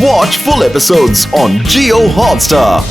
Watch full episodes on Jio Hotstar.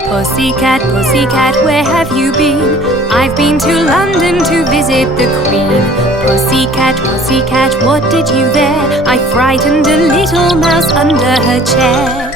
Pussycat, pussycat, where have you been? I've been to London to visit the Queen. Pussycat, pussycat, what did you there? I frightened a little mouse under her chair.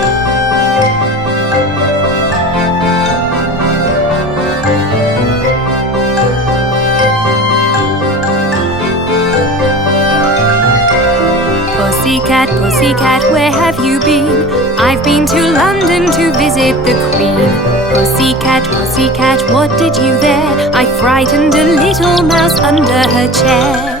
Pussycat, pussycat, where have you been? I've been to London to visit the Queen. Pussycat, pussycat, what did you there? I frightened a little mouse under her chair.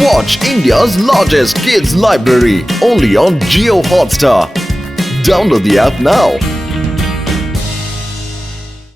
Watch India's largest kids library only on Jio Hotstar. Download the app now.